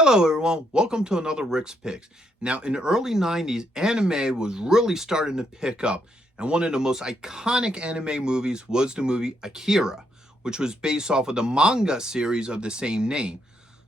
Hello everyone, welcome to another Rick's Picks. Now in the early 90s, anime was really starting to pick up, and one of the most iconic anime movies was the movie Akira, which was based off of the manga series of the same name.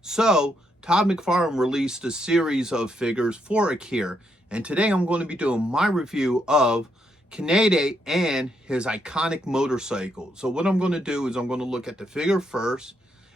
So Todd McFarlane released a series of figures for Akira, and today I'm going to be doing my review of Kaneda and his iconic motorcycle. So what I'm going to do is I'm going to look at the figure first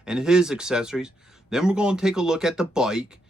and his accessories. Then we're going to take a look at the bike,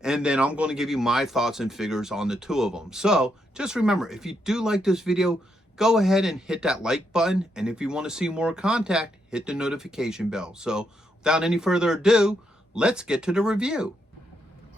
and then I'm going to give you my thoughts and figures on the two of them. So just remember, if you do like this video, go ahead and hit that like button, and if you want to see more content, hit the notification bell. So without any further ado, let's get to the review.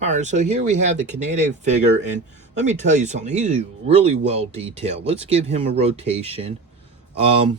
All right, so here we have the Kaneda figure, and let me tell you something. He's really well detailed. Let's give him a rotation. I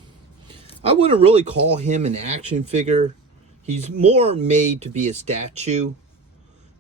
wouldn't really call him an action figure. He's more made to be a statue,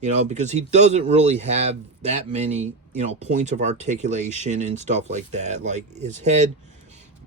because he doesn't really have that many, points of articulation and stuff like that. Like, his head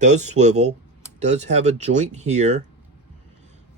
does swivel, does have a joint here.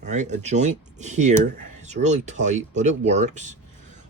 All right, a joint here. It's really tight, but it works.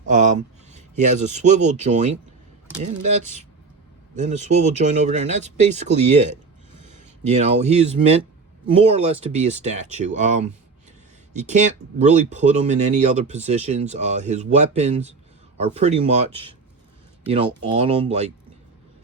He has a swivel joint, and that's then a swivel joint over there, and that's basically it. He's meant more or less to be a statue. You can't really put him in any other positions. His weapons are pretty much, on him. Like,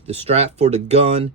the strap for the gun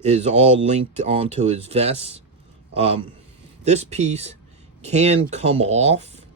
is all linked onto his vest. This piece can come off,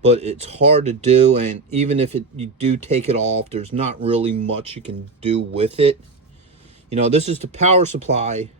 but it's hard to do. And even if you do take it off, there's not really much you can do with it. This is the power supply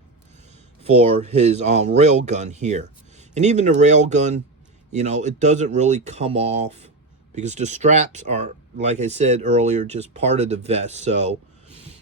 for his rail gun here. And even the rail gun, it doesn't really come off because the straps are, like I said earlier, just part of the vest. So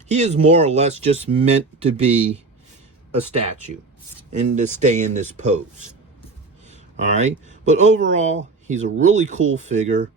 he is more or less just meant to be a statue and to stay in this pose. All right. But overall, he's a really cool figure.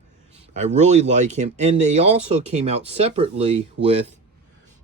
I really like him. And they also came out separately with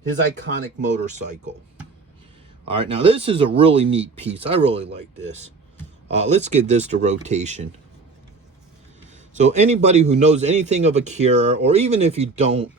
his iconic motorcycle. All right. Now, this is a really neat piece. I really like this. Let's give this to rotation. So anybody who knows anything of Akira, or even if you don't,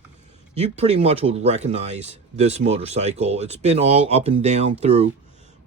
you pretty much would recognize this motorcycle. It's been all up and down through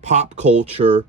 pop culture.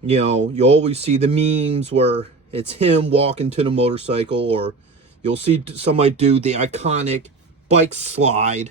You always see the memes where it's him walking to the motorcycle, or you'll see somebody do the iconic bike slide,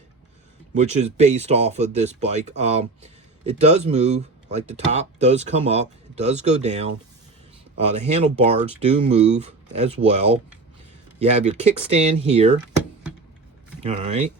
which is based off of this bike. It does move, like the top does come up. Does go down. The handlebars do move as well. You have your kickstand here. All right.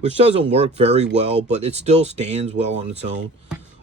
Which doesn't work very well, but it still stands well on its own.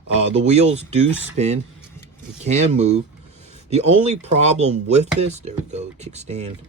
The wheels do spin. It can move. The only problem with this, there we go, kickstand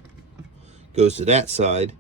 goes to that side.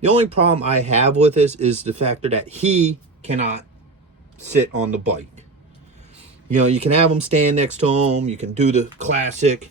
The only problem I have with this is the factor that he cannot sit on the bike. You can have him stand next to him. You can do the classic,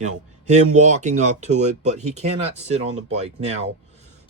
him walking up to it, but he cannot sit on the bike. Now,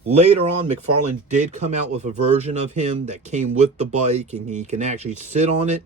later on, McFarlane did come out with a version of him that came with the bike, and he can actually sit on it.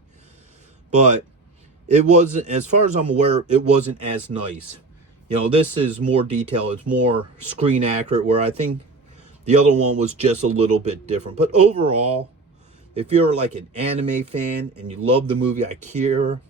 But it wasn't, as far as I'm aware, it wasn't as nice. This is more detailed. It's more screen accurate, where I think the other one was just a little bit different. But overall, if you're like an anime fan and you love the movie Akira,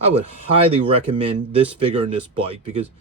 I would highly recommend this figure and this bike, because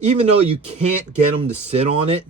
even though you can't get him to sit on it,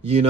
you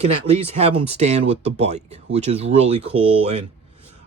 can at least have him stand with the bike, which is really cool. And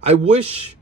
I wish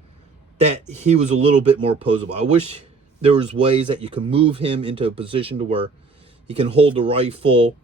that he was a little bit more posable. I wish there was ways that you can move him into a position to where he can hold the rifle,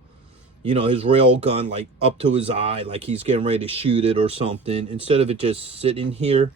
his rail gun, like up to his eye, like he's getting ready to shoot it or something, instead of it just sitting here.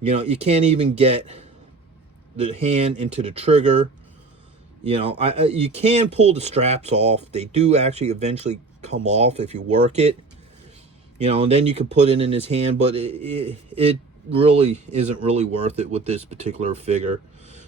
You can't even get the hand into the trigger. You can pull the straps off. They do actually eventually come off if you work it. And then you can put it in his hand, but it really isn't really worth it with this particular figure.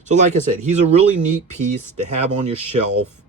So like I said, he's a really neat piece to have on your shelf.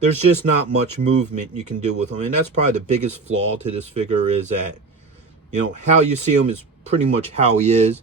There's just not much movement you can do with him. And that's probably the biggest flaw to this figure, is that, how you see him is pretty much how he is.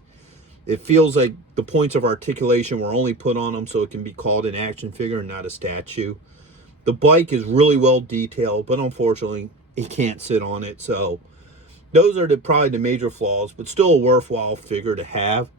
It feels like the points of articulation were only put on him so it can be called an action figure and not a statue. The bike is really well detailed, but unfortunately, he can't sit on it. So those are probably the major flaws, but still a worthwhile figure to have.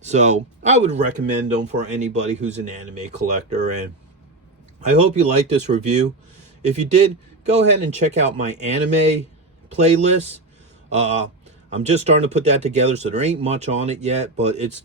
So I would recommend them for anybody who's an anime collector. And I hope you liked this review. If you did, go ahead and check out my anime playlist. I'm just starting to put that together, so there ain't much on it yet, but it's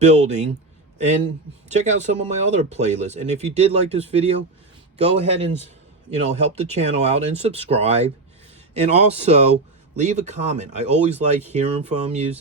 building. And check out some of my other playlists. And if you did like this video, go ahead and, help the channel out and subscribe. And also leave a comment. I always like hearing from you.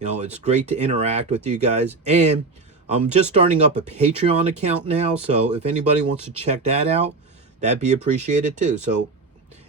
It's great to interact with you guys. And I'm just starting up a Patreon account now, so if anybody wants to check that out, that'd be appreciated too. So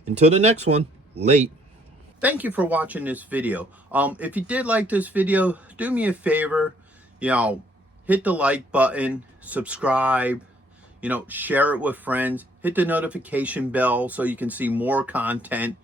until the next one, late. Thank you for watching this video. If you did like this video, do me a favor, hit the like button, subscribe, share it with friends, hit the notification bell so you can see more content,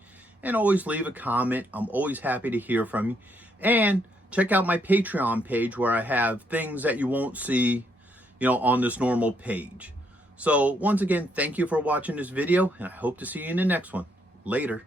and always leave a comment. I'm always happy to hear from you. And check out my Patreon page where I have things that you won't see, on this normal page. So once again, thank you for watching this video, and I hope to see you in the next one. Later.